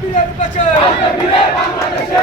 বীরের কাছে বাংলাদেশে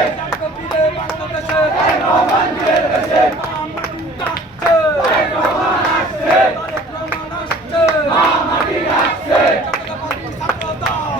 বীরের বাংলাদেশে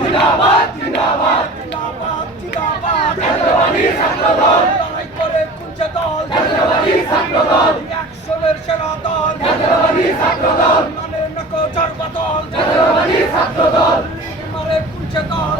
জিন্দাবাদ জিন্দাবাদ জিন্দাবাদ জিন্দাবাদ জাতীয়বাদী ছাত্রদল লড়াই করে কুঞ্চে দল জাতীয়বাদী ছাত্রদল অ্যাকশনের সেরা দল জাতীয়বাদী ছাত্রদল মানে নকো জড় বদল জাতীয়বাদী ছাত্রদল মারে কুঞ্চে দল